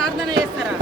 ప్రార్థన చేస్తారా?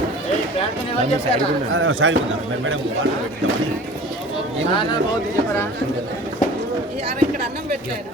ఇక్కడ అన్నం పెట్టారు.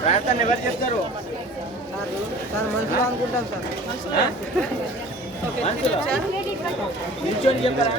ప్రార్థన ఎవరు చేస్తారు? మంచిగా అనుకుంటాం సార్. కూర్చొని చెప్పారా?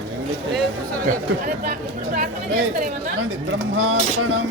బ్రహ్మార్పణం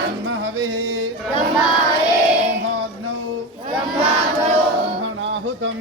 బ్రహ్మహవిః బ్రహ్మాగ్నౌ బ్రహ్మణాహుతం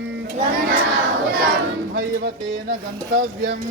బ్రహ్మైవ తేన గంతవ్యం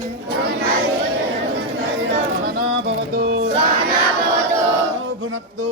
సహనా భవతు భునక్తు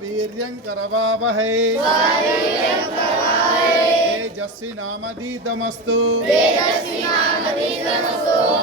వీర్యం కరవావహై తేజస్వినామదీతమస్తు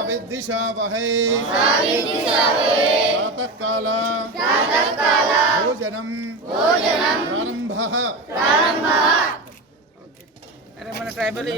విద్దిశావహై ప్రాతఃకాల భోజనం ప్రారంభః. మన ట్రైబల్